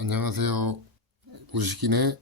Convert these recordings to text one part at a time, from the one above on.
안녕하세요. 우식이네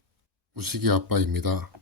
우식이 아빠입니다.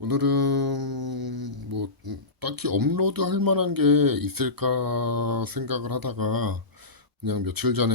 오늘은 뭐 딱히 업로드 할 만한 게 있을까 생각을 하다가 그냥 며칠 전에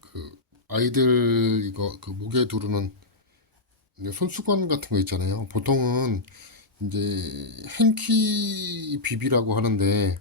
그 아이들 이거 그 목에 두르는 이제 손수건 같은 거 있잖아요. 보통은 이제 행키 비비라고 하는데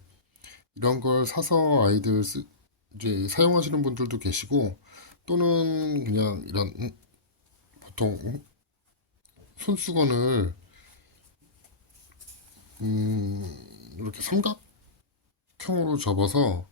이런 걸 사서 이제 사용하시는 분들도 계시고 또는 그냥 이런 보통 손수건을 이렇게 삼각형으로 접어서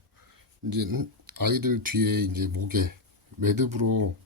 이제 아이들 뒤에 이제 목에 매듭으로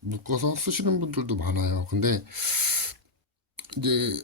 묶어서 쓰시는 분들도 많아요. 근데 이제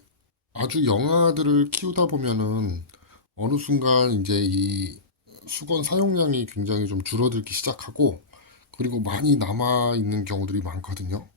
아주 영아들을 키우다 보면은 어느 순간 이제 이 수건 사용량이 굉장히 좀 줄어들기 시작하고 그리고 많이 남아 있는 경우들이 많거든요.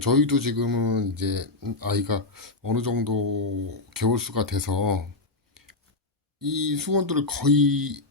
저희도 지금은 이제 아이가 어느 정도 개월수가 돼서 이 수건들을 거의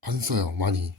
안 써요, 많이.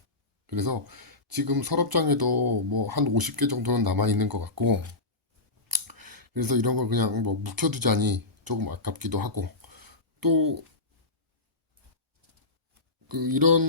그래서 지금 서랍장에도 뭐 한 50개 정도는 남아 있는 것 같고, 그래서 이런 걸 그냥 뭐 묵혀두자니 조금 아깝기도 하고, 또 그 이런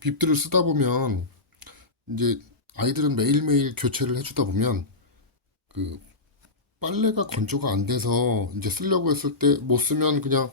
빕들을 쓰다 보면 이제 아이들은 매일매일 교체를 해주다 보면 그 빨래가 건조가 안 돼서 이제 쓰려고 했을 때 못 쓰면 그냥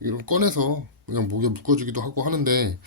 이런 꺼내서 그냥 목에 묶어주기도 하고 하는데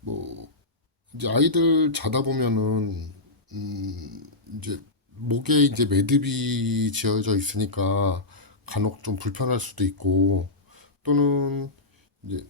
뭐 이제 아이들 자다 보면은 이제 목에 이제 매듭이 지어져 있으니까 간혹 좀 불편할 수도 있고 또는 이제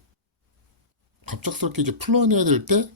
갑작스럽게 이제 풀어내야 될 때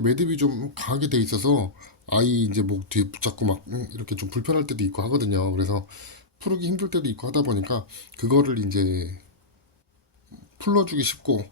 매듭이 좀 강하게 돼 있어서 아이 이제 목 뒤에 붙잡고 막 이렇게 좀 불편할 때도 있고 하거든요. 그래서 풀기 힘들 때도 있고 하다 보니까 그거를 이제 풀어주기 쉽고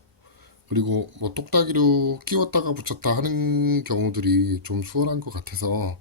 그리고 뭐 똑딱이로 끼웠다가 붙였다 하는 경우들이 좀 수월한 것 같아서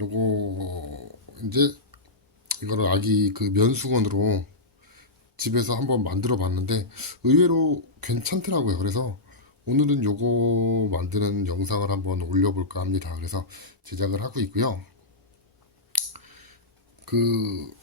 요거 이제 이거를 아기 그 면수건으로 집에서 한번 만들어 봤는데 의외로 괜찮더라고요. 그래서 오늘은 요거 만드는 영상을 한번 올려볼까 합니다. 그래서 제작을 하고 있고요. 그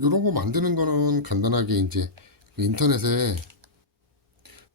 요런 거 만드는 거는 간단하게 이제 그 인터넷에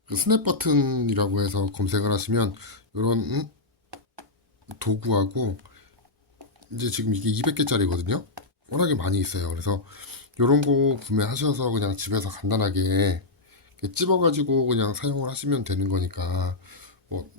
그 스냅 버튼이라고 해서 검색을 하시면 요런 도구하고 이제 지금 이게 200개짜리거든요. 워낙에 많이 있어요. 그래서 요런 거 구매하셔서 그냥 집에서 간단하게 이렇게 찝어가지고 그냥 사용을 하시면 되는 거니까 뭐,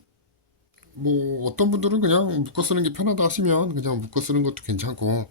뭐 어떤 분들은 그냥 묶어 쓰는 게 편하다 하시면 그냥 묶어 쓰는 것도 괜찮고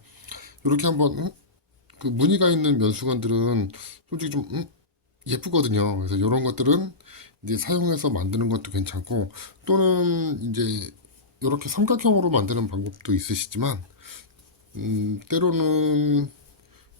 이렇게 한번 그 무늬가 있는 면수건들은 솔직히 좀 예쁘거든요. 그래서 이런 것들은 이제 사용해서 만드는 것도 괜찮고 또는 이제 이렇게 삼각형으로 만드는 방법도 있으시지만 때로는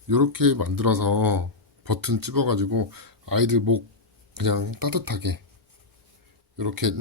이렇게 만들어서 버튼 찝어가지고 아이들 목 그냥 따뜻하게 이렇게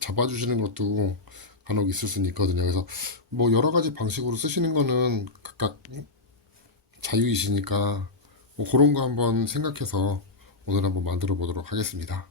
잡아주시는 것도 간혹 있을 수는 있거든요. 그래서 뭐 여러 가지 방식으로 쓰시는 거는 각각 자유이시니까 뭐 그런 거 한번 생각해서 오늘 한번 만들어 보도록 하겠습니다.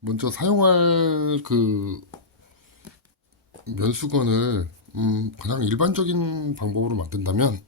먼저 사용할 그 면수건을 그냥 일반적인 방법으로 만든다면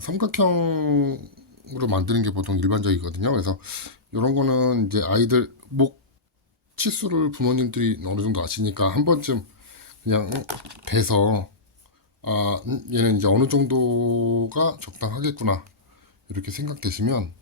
삼각형으로 만드는 게 보통 일반적이거든요. 그래서 이런 거는 이제 아이들 목 치수를 부모님들이 어느 정도 아시니까 한 번쯤 그냥 대서 얘는 이제 어느 정도가 적당하겠구나 이렇게 생각되시면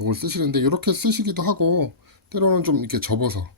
이걸 쓰시는데 이렇게 쓰시기도 하고 때로는 좀 이렇게 접어서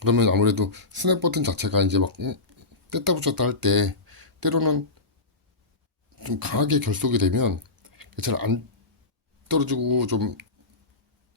그러면 아무래도 스냅 버튼 자체가 이제 막 뗐다 붙였다 할 때 때로는 좀 강하게 결속이 되면 잘 안 떨어지고 좀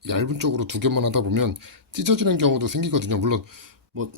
얇은 쪽으로 두 개만 하다 보면 찢어지는 경우도 생기거든요. 물론 뭐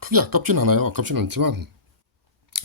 크게 아깝진 않아요. 아깝진 않지만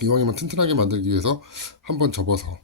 이왕이면 튼튼하게 만들기 위해서 한번 접어서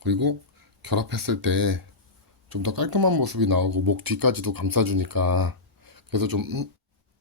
그리고 결합했을 때 좀 더 깔끔한 모습이 나오고 목 뒤까지도 감싸주니까 그래서 좀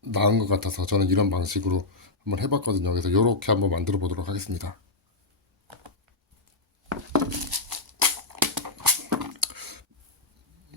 나은 것 같아서 저는 이런 방식으로 한번 해봤거든요. 그래서 이렇게 한번 만들어 보도록 하겠습니다.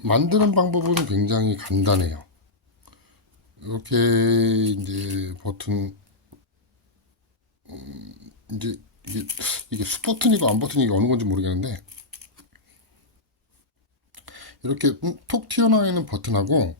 만드는 방법은 굉장히 간단해요. 이렇게 이제 버튼 이제 이게 스버튼이고 안 버튼이고 어느 건지 모르겠는데 이렇게 톡 튀어나와 있는 버튼하고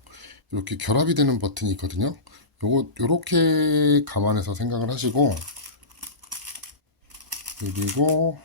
이렇게 결합이 되는 버튼이 있거든요. 요렇게 감안해서 생각을 하시고 그리고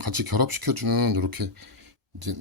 같이 결합시켜주는 이렇게 이제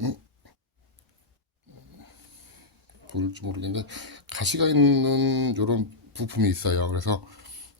보일지 모르겠는데 가시가 있는 요런 부품이 있어요. 그래서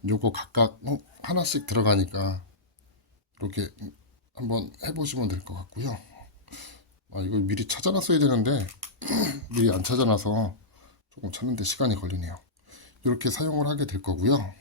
요거 각각 하나씩 들어가니까 이렇게 한번 해보시면 될 것 같고요. 아, 이걸 미리 찾아놨어야 되는데 미리 안 찾아놔서 조금 찾는데 시간이 걸리네요. 이렇게 사용을 하게 될 거고요.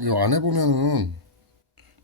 이 안에 보면은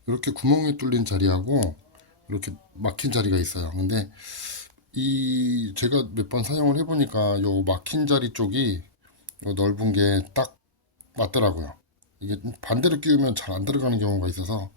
이렇게 구멍이 뚫린 자리하고 이렇게 막힌 자리가 있어요. 근데 이 제가 몇 번 사용을 해보니까 요 막힌 자리 쪽이 요 넓은 게 딱 맞더라고요. 이게 반대로 끼우면 잘 안 들어가는 경우가 있어서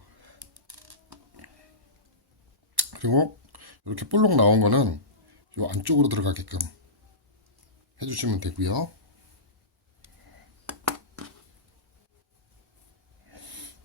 그리고 이렇게 볼록 나온 거는 요 안쪽으로 들어가게끔 해주시면 되고요.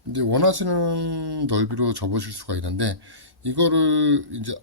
이제 원하시는 넓이로 접으실 수가 있는데 이거를 이제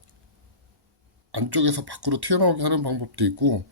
안쪽에서 밖으로 튀어나오게 하는 방법도 있고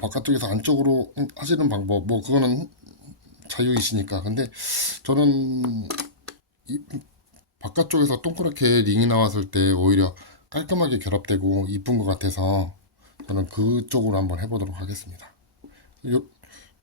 바깥쪽에서 안쪽으로 하시는 방법 뭐 그거는 자유이시니까 근데 저는 이 바깥쪽에서 동그랗게 링이 나왔을 때 오히려 깔끔하게 결합되고 이쁜 것 같아서 저는 그쪽으로 한번 해보도록 하겠습니다.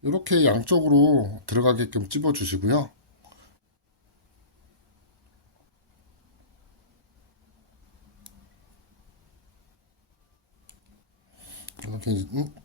이렇게 양쪽으로 들어가게끔 찝어 주시고요. 이렇게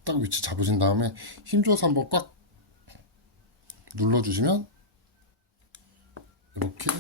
딱 위치 잡으신 다음에 힘줘서 한번 꽉 눌러주시면 이렇게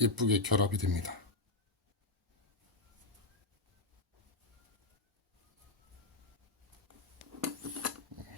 예쁘게 결합이 됩니다.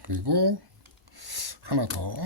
그리고 하나 더.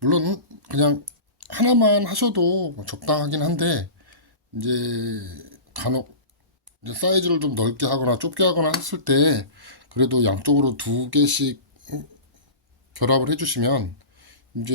물론 그냥 하나만 하셔도 적당하긴 한데 이제 간혹 이제 사이즈를 좀 넓게 하거나 좁게 하거나 했을 때 그래도 양쪽으로 두 개씩 결합을 해주시면 이제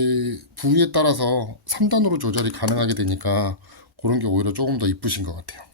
부위에 따라서 3단으로 조절이 가능하게 되니까 그런 게 오히려 조금 더 이쁘신 것 같아요.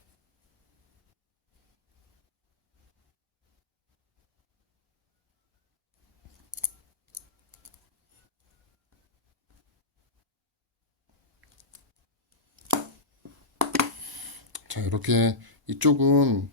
자, 이렇게 이쪽은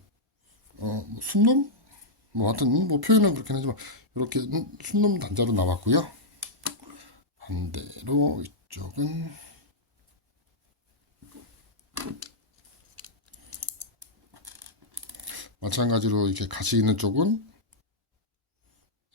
순놈? 뭐 하여튼 뭐 표현은 그렇긴 하지만 이렇게 순놈 단자로 나왔고요. 반대로 이쪽은 마찬가지로 이렇게 가시 있는 쪽은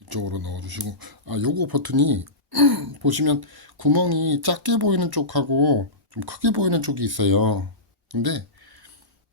이쪽으로 넣어주시고 요거 버튼이 보시면 구멍이 작게 보이는 쪽하고 좀 크게 보이는 쪽이 있어요. 근데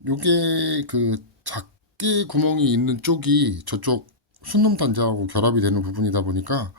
요게 그 작게 구멍이 있는 쪽이 저쪽 순놈 단자하고 결합이 되는 부분이다 보니까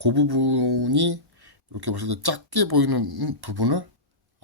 그 부분이 이렇게 보실 때 작게 보이는 부분을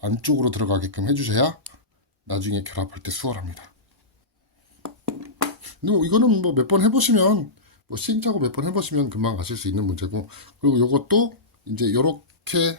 안쪽으로 들어가게끔 해주셔야 나중에 결합할 때 수월합니다. 근데 뭐 이거는 뭐 몇 번 해보시면 뭐 시행착오 몇 번 해보시면 금방 가실 수 있는 문제고 그리고 요것도 이제 요렇게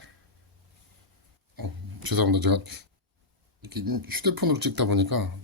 죄송합니다. 제가 이렇게 휴대폰으로 찍다 보니까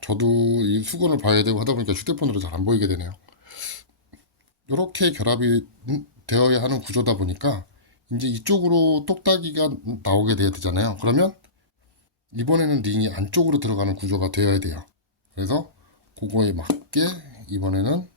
저도 이 수건을 봐야 되고 하다 보니까 휴대폰으로 잘 안 보이게 되네요. 이렇게 결합이 되어야 하는 구조다 보니까 이제 이쪽으로 똑딱이가 나오게 돼야 되잖아요. 그러면 이번에는 링이 안쪽으로 들어가는 구조가 되어야 돼요. 그래서 그거에 맞게 이번에는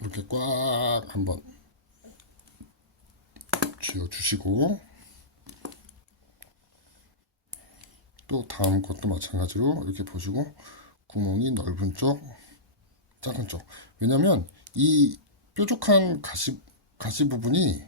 이렇게 꽉 한번 쥐어주시고 또 다음 것도 마찬가지로 이렇게 보시고 구멍이 넓은 쪽 작은 쪽. 왜냐면 이 뾰족한 가시 부분이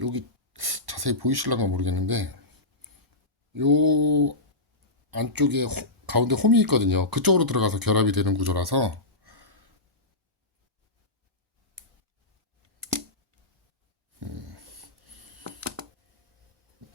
여기 자세히 보이실랑가 모르겠는데 요 안쪽에 가운데 홈이 있거든요. 그쪽으로 들어가서 결합이 되는 구조라서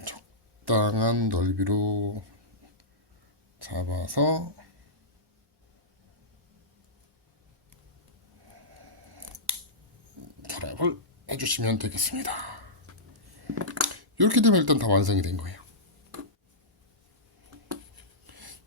적당한 넓이로 잡아서 결합을 해주시면 되겠습니다. 이렇게 되면 일단 다 완성이 된 거예요.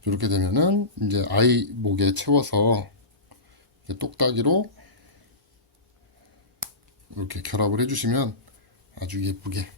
이렇게 되면은 이제 아이 목에 채워서 똑딱이로 이렇게 결합을 해주시면 아주 예쁘게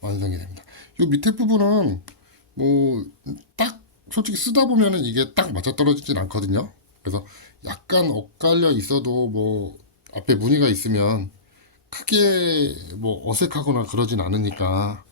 완성이 됩니다. 이 밑에 부분은 뭐 딱 솔직히 쓰다 보면은 이게 딱 맞아떨어지진 않거든요. 그래서 약간 엇갈려 있어도 뭐 앞에 무늬가 있으면 크게 뭐 어색하거나 그러진 않으니까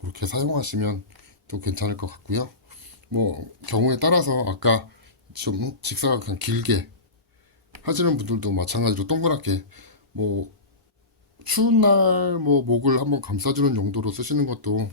그렇게 사용하시면 또 괜찮을 것 같고요. 뭐 경우에 따라서 아까 좀 직사각 그냥 길게 하시는 분들도 마찬가지로 동그랗게 뭐 추운 날 뭐 목을 한번 감싸주는 용도로 쓰시는 것도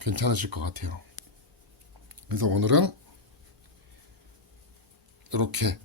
괜찮으실 것 같아요. 그래서 오늘은 이렇게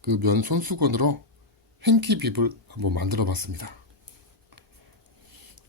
그 면 손수건으로 행키 빕을 한번 만들어 봤습니다.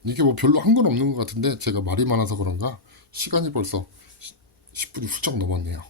이게 뭐 별로 한 건 없는 것 같은데 제가 말이 많아서 그런가 시간이 벌써 10분이 훌쩍 넘었네요.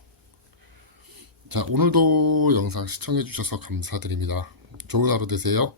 자, 오늘도 영상 시청해 주셔서 감사드립니다. 좋은 하루 되세요.